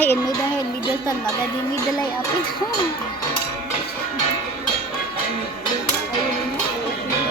Ay, ino dahil Middleton, magadi middle ay apit.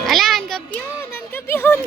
Ala, ang kapyun, ang kapyun.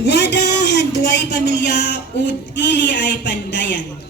Wada handuay pamilya ud ili ay pandayan.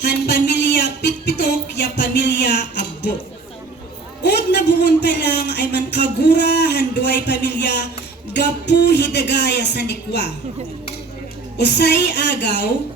Han pamilya pitpitok ya pamilya abbo. Ud nabuon pa lang ay man kagura handuay pamilya gapu hidagaya sa nikwa. Usay agaw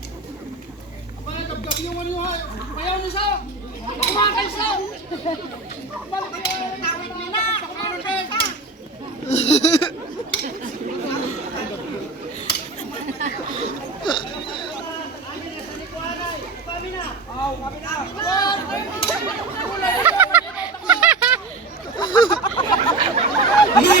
man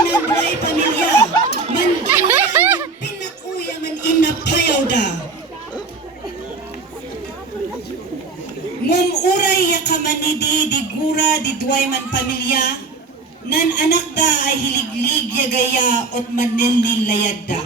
inay pamilya man pinakuya man inapayaw da. Mum uray ya kamanidi di gura di duay man pamilya nan anak da ay hiliglig ya gaya ot manilil layad da.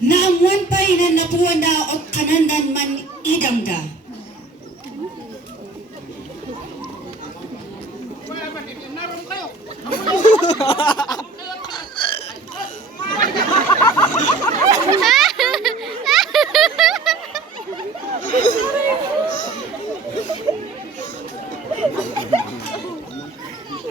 Naamuan pa na napuan da ot kanandan man idam da.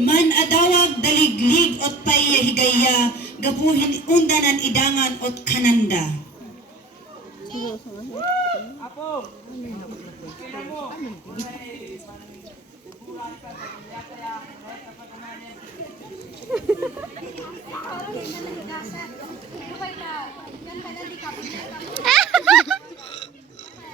Man adawag daliglig ot pay higaya gabuhin undanan idangan ot kananda.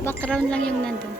Background lang yung nandun.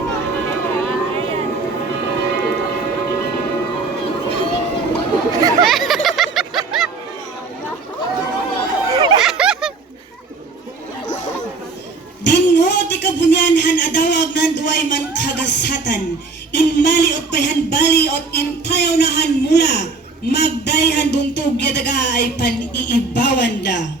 Dingo di kabunyanhan adawag nan duay man kagasatan. Inmali ot payhan bali ot intayaw nahan mula. Magdayhan bungtog yadaga ay pan-iibawan da.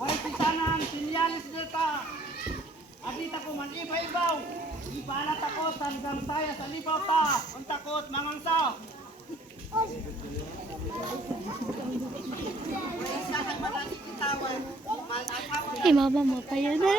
Ay pisanan, sinyalis delta. Adita ko man iba-ibaw. Ipala takot hanggang saya sa libaw ta. Ang takot mangangsa. Eh, mama mo pa yan na.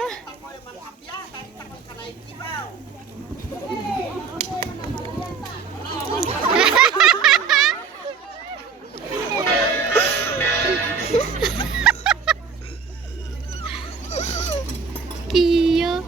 Iyo.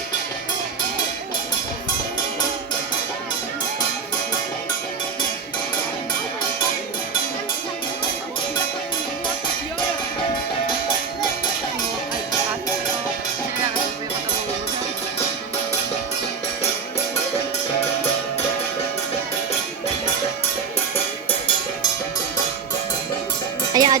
Kaya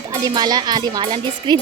alimalan di screen.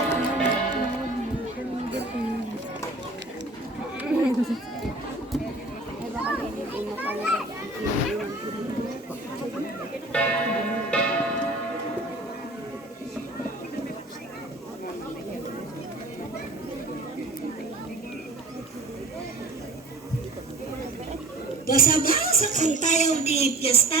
Basa-basa kang tayo di piyesta.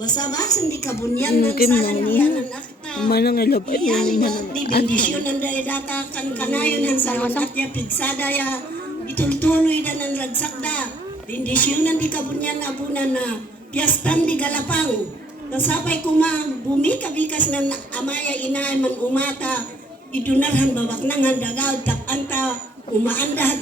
Basa-basa di kabunyan ng salan yan ang akta. Manang ilapit Iyali yung na di bendisyon ng daya data kan kanayon ng salon at ya pigsada ya itultuloy na ng ragsak da. Bendisyon ng di kabunyan na abunan na piyestan di galapang. Nasapay kuma bumi kabikas ng amaya inay man umata idunarhan babak nang handagaw tapanta umaanda at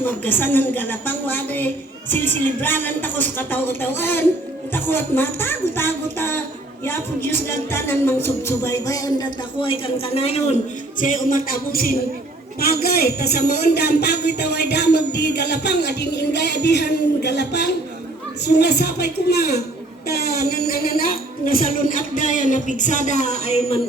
maggasanhan galapang wade silsilibranan tako sa kataw-tawaan tako at matago-tago ta yapo Diyos gagtanan mang subsubaybay ang datako ay kang kanayon siya umatabusin pagay ta sa maundang pagay taway damag di galapang ading ingay adihan galapang sungasapay kuma ta nananak nasalun at daya na pigsada ay man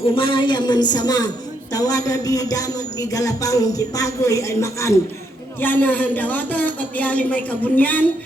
umaya man sama tawada di damag di galapang di pagoy ay makan yana handawata at yali may kabunyan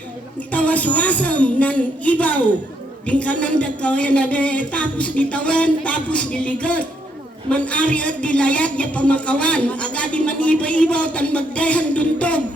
tawas-wasam nan ibaw dingkanan dagkawayan na de tapos di tawan tapos diligot man ari at dilayat ya pamakawan agadi man iba-ibaw tan magdayan duntog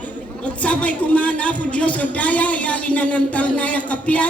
at sabay kumana po Diyos o daya yali na ng talnaya kapya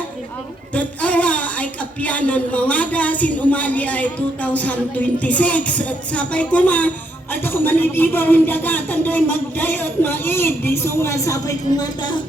tatawa ay kapyanan mawada sin umali ay 2026 at sabay kuma at ako manidibaw hindi agatan do'y magday at maid di so nga sabay kumata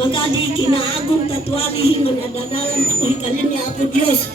magadi kinaagong tatwalihin manadadalan ako'y kalin niya po Diyos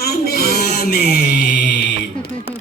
Amen Amen.